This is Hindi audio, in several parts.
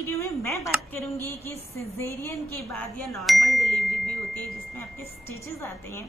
वीडियो में मैं बात करूंगी कि सिजेरियन के बाद या नॉर्मल डिलीवरी भी होती है जिसमें आपके स्टिचेस आते हैं,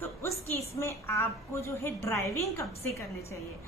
तो उस केस में आपको जो है ड्राइविंग कब से करनी चाहिए।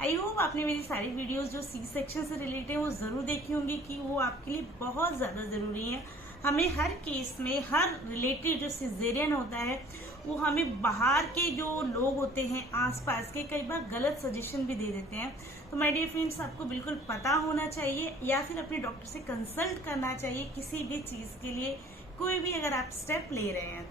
आई होप आपने मेरी सारी वीडियोस जो सी सेक्शन से रिलेटेड है वो जरूर देखी होंगी कि वो आपके लिए बहुत ज्यादा जरूरी है। हमें हर केस में हर रिलेटेड जो सिजेरियन होता है वो हमें बाहर के जो लोग होते हैं आसपास के कई बार गलत सजेशन भी दे देते हैं। तो माय डियर फ्रेंड्स, आपको बिल्कुल पता होना चाहिए या फिर अपने डॉक्टर से कंसल्ट करना चाहिए किसी भी चीज के लिए, कोई भी अगर आप स्टेप ले रहे हैं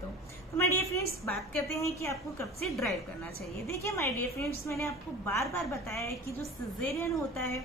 तो माय डियर फ्रेंड्स बात करते हैं कि आपको कब से ड्राइव करना चाहिए। देखिए माय डियर फ्रेंड्स, मैंने आपको बार बार बताया है कि जो सिजेरियन होता है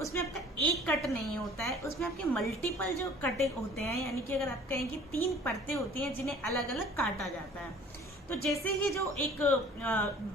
उसमें आपका एक कट नहीं होता है, उसमें आपके मल्टीपल जो कटे होते हैं, यानी कि अगर आप कहें कि 3 परतें होती हैं जिन्हें अलग अलग काटा जाता है। तो जैसे ही जो एक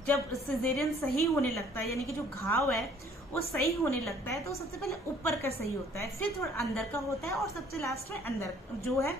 जब सिजेरियन सही होने लगता है, यानी कि जो घाव है वो सही होने लगता है, तो सबसे पहले ऊपर का सही होता है, फिर थोड़ा अंदर का होता है और सबसे लास्ट में अंदर जो है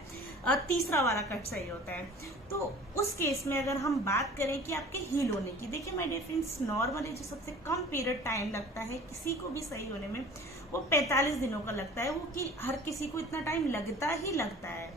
तीसरा वाला कट सही होता है। तो उस केस में अगर हम बात करें कि आपके हील होने की, देखिए माय डियर फ्रेंड्स, नॉर्मली जो सबसे कम पीरियड टाइम लगता है किसी को भी सही होने में वो 45 दिनों का लगता है। वो कि हर किसी को इतना टाइम लगता ही लगता है।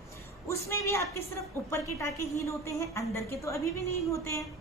उसमें भी आपके सिर्फ ऊपर के टाके हील होते हैं, अंदर के तो अभी भी नहीं होते हैं।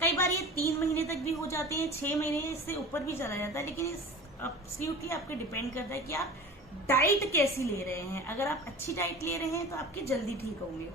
कई बार ये 3 महीने तक भी हो जाते हैं, 6 महीने इससे ऊपर भी चला जाता है। लेकिन एब्सोल्युटली आपके डिपेंड करता है कि आप डाइट कैसी ले रहे हैं। अगर आप अच्छी डाइट ले रहे हैं तो आपके जल्दी ठीक होंगे,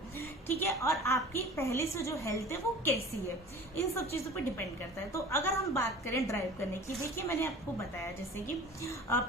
ठीक है, और आपकी पहले से जो हेल्थ है वो कैसी है, इन सब चीजों पे डिपेंड करता है। तो अगर हम बात करें ड्राइव करने की, देखिए मैंने आपको बताया जैसे कि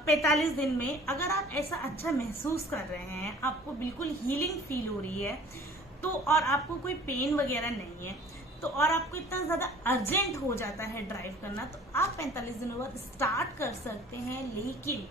45 दिन में अगर आप ऐसा अच्छा महसूस कर रहे हैं, आपको बिल्कुल हीलिंग फील हो रही है, तो और आपको कोई पेन वगैरह नहीं है, तो और आपको इतना ज्यादा अर्जेंट हो जाता है ड्राइव करना, तो आप 45 दिनों बाद स्टार्ट कर सकते हैं। लेकिन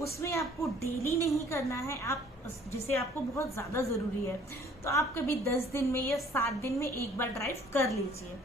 उसमें आपको डेली नहीं करना है, आप जिसे आपको बहुत ज्यादा जरूरी है तो आप कभी 10 दिन में या 7 दिन में एक बार ड्राइव कर लीजिए।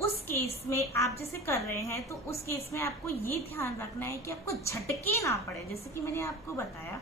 उस केस में आप जैसे कर रहे हैं तो उस केस में आपको ये ध्यान रखना है कि आपको झटके ना पड़े। जैसे कि मैंने आपको बताया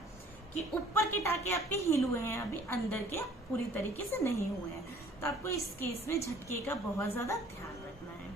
कि ऊपर के टाके आपके हिल हुए हैं, अभी अंदर के पूरी तरीके से नहीं हुए हैं, तो आपको इस केस में झटके का बहुत ज्यादा ध्यान रखना है।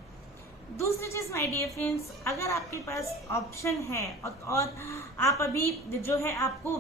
दूसरी चीज माय डियर फ्रेंड्स, अगर आपके पास ऑप्शन है और आप अभी जो है आपको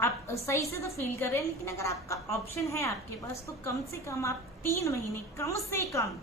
आप सही से तो फील कर रहे हैं, लेकिन अगर आपका ऑप्शन है आपके पास तो कम से कम आप 3 महीने कम से कम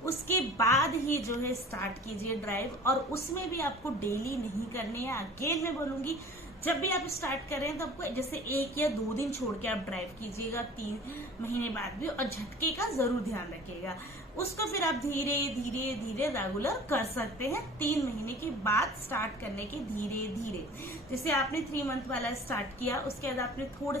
उसके बाद ही जो है स्टार्ट कीजिए ड्राइव। और उसमें भी आपको डेली नहीं करनी है। अगेन मैं बोलूंगी, जब भी आप स्टार्ट कर रहे हैं तो आपको जैसे 1 या 2 दिन छोड़ के आप ड्राइव कीजिएगा 3 महीने बाद भी, और झटके का जरूर ध्यान रखिएगा। उसको फिर आप धीरे धीरे धीरे रेगुलर कर सकते हैं 3 महीने के बाद स्टार्ट करने के धीरे धीरे। जैसे आपने 3 मंथ वाला स्टार्ट किया, उसके बाद आपने थोड़ा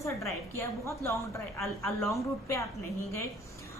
सा ड्राइव किया, बहुत लॉन्ग रूट पे आप नहीं गए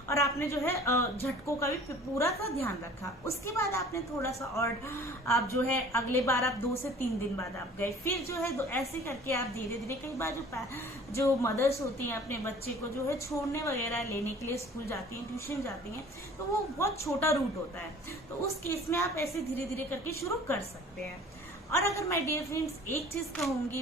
और आपने जो है झटकों का भी पूरा सा ध्यान रखा। उसके बाद आपने थोड़ा सा और आप जो है अगले बार आप 2 से 3 दिन बाद आप गए, फिर जो है ऐसे करके आप धीरे धीरे। कई बार जो मदर्स होती हैं अपने बच्चे को जो है छोड़ने वगैरह लेने के लिए स्कूल जाती हैं, ट्यूशन जाती हैं, तो वो बहुत छोटा रूट होता है, तो उस केस में आप ऐसे धीरे धीरे करके शुरू कर सकते हैं। और अगर माय डियर फ्रेंड्स एक चीज कहूंगी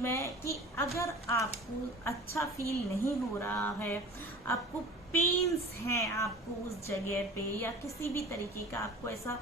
मैं कि अगर आपको अच्छा फील नहीं हो रहा है, आपको पेन्स हैं आपको उस जगह पे, या किसी भी तरीके का आपको ऐसा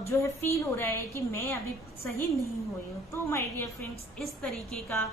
जो है फील हो रहा है कि मैं अभी सही नहीं हुई हूँ, तो माय डियर फ्रेंड्स इस तरीके का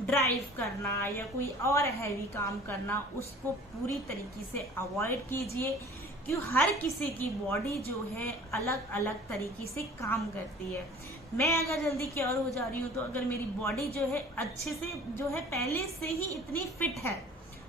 ड्राइव करना या कोई और हैवी काम करना उसको पूरी तरीके से अवॉइड कीजिए। क्यों, हर किसी की बॉडी जो है अलग अलग तरीके से काम करती है। मैं अगर जल्दी क्योर हो जा रही हूँ तो अगर मेरी बॉडी जो है अच्छे से जो है पहले से ही इतनी फिट है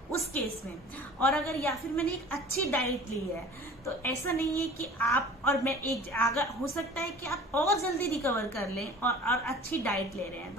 उस केस में, और अगर या फिर मैंने एक अच्छी डाइट ली है, तो ऐसा नहीं है कि आप और मैं एक आगे हो सकता है कि आप और जल्दी रिकवर कर लें और अच्छी डाइट ले रहे हैं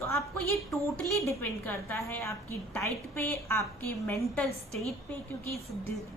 तो आपको ये टोटली डिपेंड करता है आपकी डाइट पे, आपके मेंटल स्टेट पे। क्योंकि इस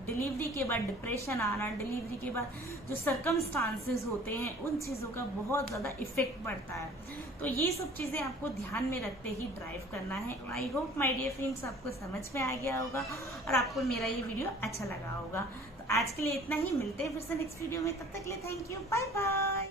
डिलीवरी के बाद डिप्रेशन आना, डिलीवरी के बाद जो सर्कमस्टांसेस होते हैं, उन चीजों का बहुत ज्यादा इफेक्ट पड़ता है। तो ये सब चीजें आपको ध्यान में रखते ही ड्राइव करना है। I hope my dear friends आपको समझ में आ गया होगा और आपको मेरा ये वीडियो अच्छा लगा होगा। तो आज के लिए इतना ही, मिलते हैं फिर से नेक्स्ट वीडियो में, तब तक के लिए थैंक यू, बाय बाय।